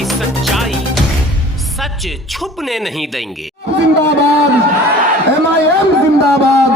की सच्चाई सच छुपने नहीं देंगे। जिंदाबाद, MIM जिंदाबाद।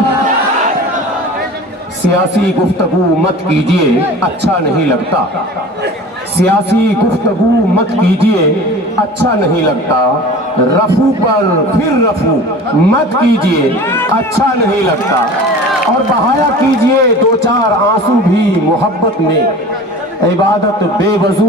सियासी गुफ्तगू मत कीजिए, अच्छा नहीं लगता। सियासी गुफ्तगू मत कीजिए, अच्छा नहीं लगता। रफू पर फिर रफू मत कीजिए, अच्छा नहीं लगता। और बहाया कीजिए दो चार आंसू भी मोहब्बत में। इबादत बेवजू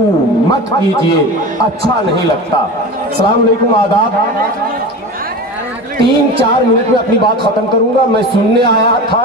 मत कीजिए, अच्छा नहीं लगता। अस्सलाम वालेकुम, आदाब। 3-4 मिनट में अपनी बात खत्म करूंगा। मैं सुनने आया था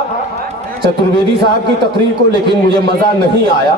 चतुर्वेदी साहब की तकरीर को, लेकिन मुझे मजा नहीं आया।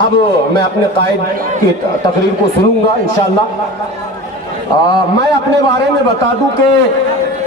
अब मैं अपने कायद की तकरीर को सुनूंगा इंशाअल्लाह। मैं अपने बारे में बता दूं कि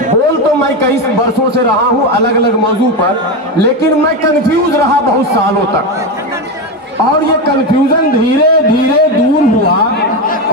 बोल तो मैं कई वर्षों से रहा हूं अलग अलग मौजू पर, लेकिन मैं कंफ्यूज रहा बहुत सालों तक। और ये कंफ्यूजन धीरे धीरे दूर हुआ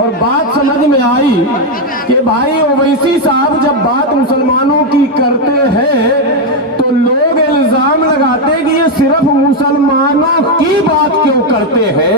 और बात समझ में आई कि भाई ओवैसी साहब जब बात मुसलमानों की करते हैं तो लोग इल्जाम लगाते कि ये सिर्फ मुसलमानों की बात क्यों करते हैं।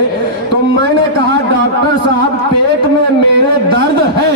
तो मैंने कहा डॉक्टर साहब, पेट में मेरे दर्द है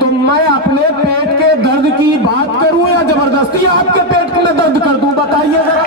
तो मैं अपने पेट के दर्द की बात करूं या जबरदस्ती आपके पेट में दर्द कर दूं, बताइए जरा।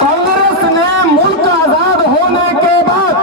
कांग्रेस ने मुल्क आजाद होने के बाद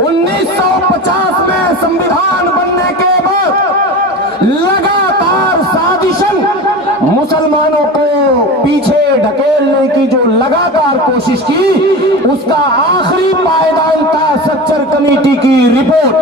1950 में संविधान बनने के बाद लगातार साजिशन मुसलमानों को पीछे ढकेलने की जो लगातार कोशिश की, उसका आखिरी पायदान था सच्चर कमेटी की रिपोर्ट।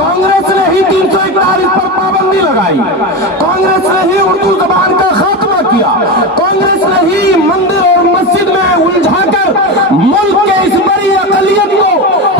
कांग्रेस ने ही 341 पर पाबंदी लगाई, कांग्रेस ने ही उर्दू जबान का खात्मा किया, कांग्रेस ने ही मंदिर और मस्जिद में उलझाकर मुल्क के इस बड़ी अकलियत को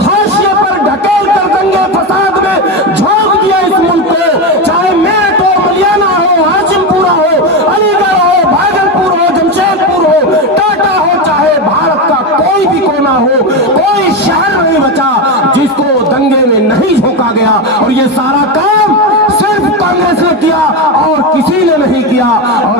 हाशिए पर ढकेल कर दंगे फसाद में झोंक दिया इस मुल्क को। चाहे मेरठ हो, मलियाना हो, हाशिमपुरा हो, अलीगढ़ हो, भागलपुर हो, जमशेदपुर हो, टाटा हो, चाहे भारत का कोई भी कोना हो, कोई शहर नहीं बचा जिसको दंगे में नहीं झोंका गया। और ये सारा काम सिर्फ कांग्रेस ने किया और किसी ने नहीं किया। और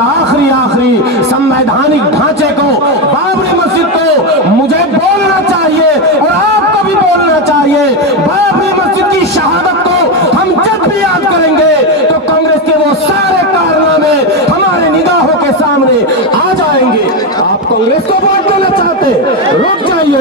आखिरी संवैधानिक ढांचे को, बाबरी मस्जिद को मुझे बोलना चाहिए और आपको भी बोलना चाहिए। बाबरी मस्जिद की शहादत को हम जब भी याद करेंगे तो कांग्रेस के वो सारे कारनामे हमारे निगाहों के सामने आ जाएंगे। आप कांग्रेस को वोट देना चाहते,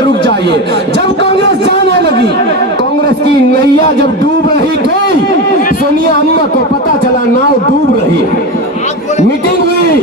रुक जाइए। जब कांग्रेस जाने लगी, कांग्रेस की नैया जब डूब रही थी, सोनिया अम्मा को पता चला नाव डूब रही है। मीटिंग हुई,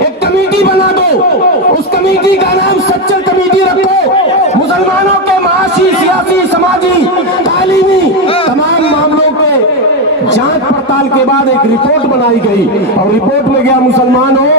एक कमेटी बना दो, उस कमेटी का नाम सच्चर कमेटी रखो। मुसलमानों के माशी, सियासी, समाजी, तालीमी तमाम मामलों पे जांच पड़ताल के बाद एक रिपोर्ट बनाई गई और रिपोर्ट में गया, मुसलमान हो,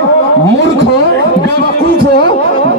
मूर्ख हो, बेवकूफ हो,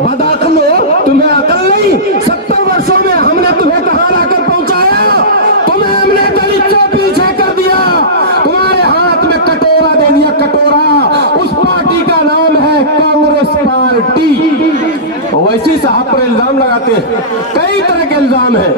बदअक्ल हो, तुम्हें अकल नहीं। 70 वर्षों में हमने तुम्हें कहां लाकर पहुंचाया, तुम्हें हमने दलित से पीछे कर दिया, तुम्हारे हाथ में कटोरा दे दिया, कटोरा। उस पार्टी का नाम है कांग्रेस पार्टी। ओवैसी साहब पर इल्जाम लगाते हैं, कई तरह के इल्जाम है।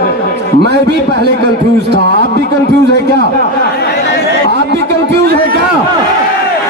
मैं भी पहले कंफ्यूज था, आप भी कंफ्यूज है क्या? आप भी कंफ्यूज है क्या?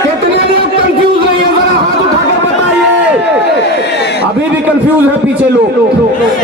कितने लोग कंफ्यूज नहीं है, जरा हाथ उठाकर बताइए। अभी भी कंफ्यूज है पीछे लोग,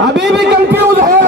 अभी भी कंफ्यूज है।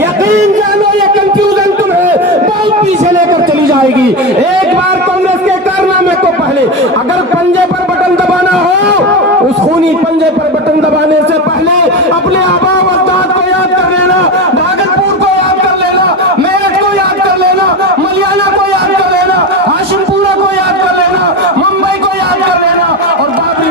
यकीन जानो ये कंफ्यूजन तुम्हें बहुत पीछे लेकर चली जाएगी। एक बार कांग्रेस के कारनामे को पहले, अगर पंजे पर बटन दबाना हो, उस खूनी पंजे पर बटन दबाने से पहले अपने आबा व अजदाद को याद कर लेना, भागलपुर को याद कर लेना, मेरठ को याद कर लेना, मलियाना को याद कर लेना, हाशिमपुरा को याद कर लेना, मुंबई को याद कर लेना और बाबरी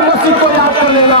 मस्जिद को याद कर लेना।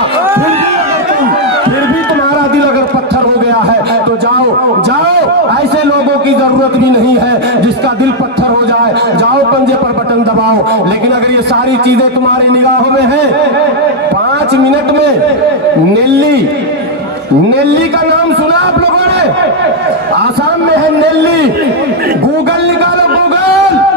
फिर भी तुम्हारा दिल अगर पत्थर हो गया है तो जाओ, ऐसे लोगों की जरूरत भी नहीं है जिसका दिल पत्थर हो जाए। जाओ, पंजे पर बटन दबाओ। लेकिन अगर ये सारी चीजें तुम्हारी निगाहों में है, 5 मिनट में नेल्ली का नाम सुना आप लोगों ने? आसाम में है नेल्ली। गूगल निकालो,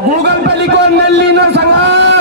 गूगल पे लिखो नेल्ली नरसंहार,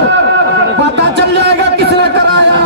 पता चल जाएगा किसने कराया।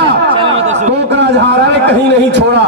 कोकराझार हारा ने कहीं नहीं छोड़ा।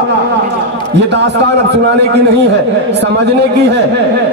ये दास्तान अब सुनाने की नहीं है, समझने की है।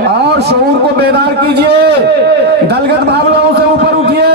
और शऊर को बेदार कीजिए, दलगत भावनाओं से ऊपर उठिए।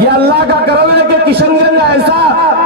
ये अल्लाह का करम है कि किशनगंज ऐसा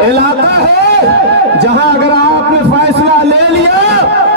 इलाका है जहां अगर आपने फैसला ले लिया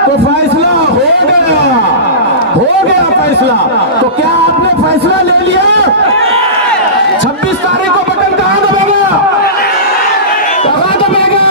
तो फैसला हो गया फैसला। तो क्या आपने फैसला ले लिया? 26 तारीख को बटन कहां दबेगा? कहां दबेगा?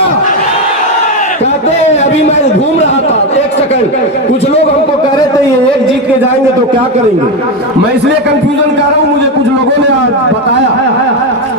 कहते अभी मैं घूम रहा था, एक सेकंड, कुछ लोग हमको कह रहे थे ये एक जीत के जाएंगे तो क्या करेंगे। मैं इसलिए कंफ्यूजन कर रहा हूं, मुझे कुछ लोगों ने आज बताया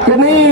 कि नहीं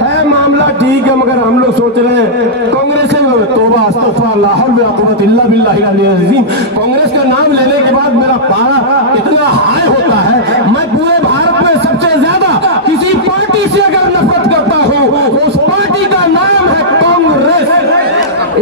है मामला ठीक है, मगर हम लोग सोच रहे हैं कांग्रेस में तौबा अस्तगफुर ला हौला वला कुव्वता इल्ला बिल्लाहिल अलिय्यिल अज़ीम। कांग्रेस का नाम लेने के बाद मेरा पारा इतना हाई होता है, मैं पूरे भारत में सबसे ज्यादा किसी पार्टी से अगर नफरत करता हूं उस पार्टी का नाम है कांग्रेस।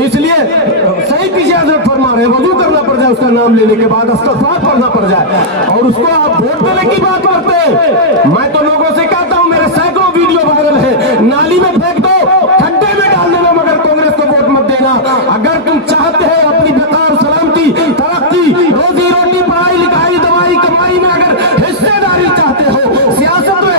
इसलिए सही पीछे हजरत फरमा रहे, वजू करना पड़ जाए उसका नाम लेने के बाद, इस्तग़फ़ार पढ़ना पड़ जाए, और उसको आप वोट देने की बात करते हैं। मैं तो लोगों से कहता हूं, मेरे सैकड़ों वीडियो वायरल है, नाली में फेंक दो, खड्डे में डाल देना, मगर कांग्रेस को वोट मत देना। अगर तुम चाहते हैं अपनी बेकार सलामती, तरक्की, रोजी रोटी, पढ़ाई लिखाई, दवाई कमाई में अगर हिस्सेदारी चाहते हो, सियासत में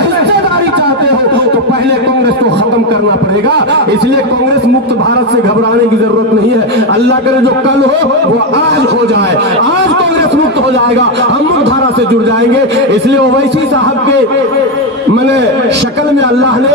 हिस्सेदारी चाहते हो, तो पहले कांग्रेस को खत्म करना पड़ेगा। इसलिए कांग्रेस मुक्त भारत से घबराने की जरूरत नहीं है। अल्लाह करे जो कल हो वो आज हो जाए, आज कांग्रेस मुक्त हो जाएगा, हम मुक्त धारा से जुड़ जाएंगे। इसलिए ओवैसी साहब के मैंने शक्ल में अल्लाह ने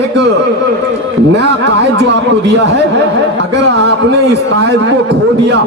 एक नया कायद जो आपको दिया है, अगर आपने इस कायद को खो दिया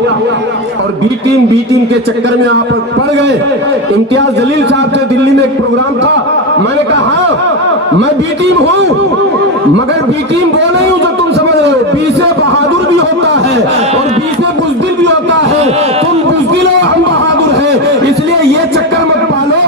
और बी टीम के चक्कर में आप पड़ गए। इम्तियाज जलील साहब से दिल्ली में एक प्रोग्राम था, मैंने कहा हाँ मैं बी टीम हूं, मगर बी टीम वो नहीं हूं जो तुम समझ रहे हो। बी से बहादुर भी होता है और बी से बुज़दिल भी होता है। तुम बुज़दिल हो, हम बहादुर हैं, इसलिए ये चक्कर मत पालो।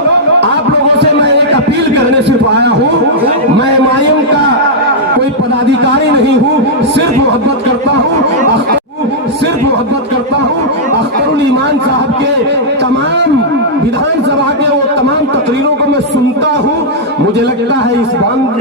आप लोगों से मैं एक अपील करने सिर्फ आया हूं, मैं एमआईएम का कोई पदाधिकारी नहीं हूं, सिर्फ मोहब्बत करता हूं, सिर्फ मोहब्बत करता हूं अख्तरुल ईमान साहब के तमाम विधानसभा के वो तमाम तकरीरों को मैं सुनता हूं। मुझे लगता है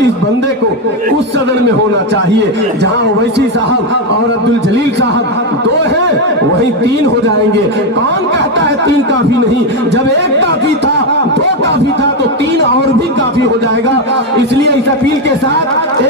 इस बंदे को उस सदन में होना चाहिए जहां ओवैसी साहब और अब्दुल जलील साहब दो हैं, वही 3 हो जाएंगे। कौन कहता है 3 काफी नहीं? जब 1 काफी था, 2 काफी था, तो 3 और भी काफी हो जाएगा। इसलिए इस अपील के साथ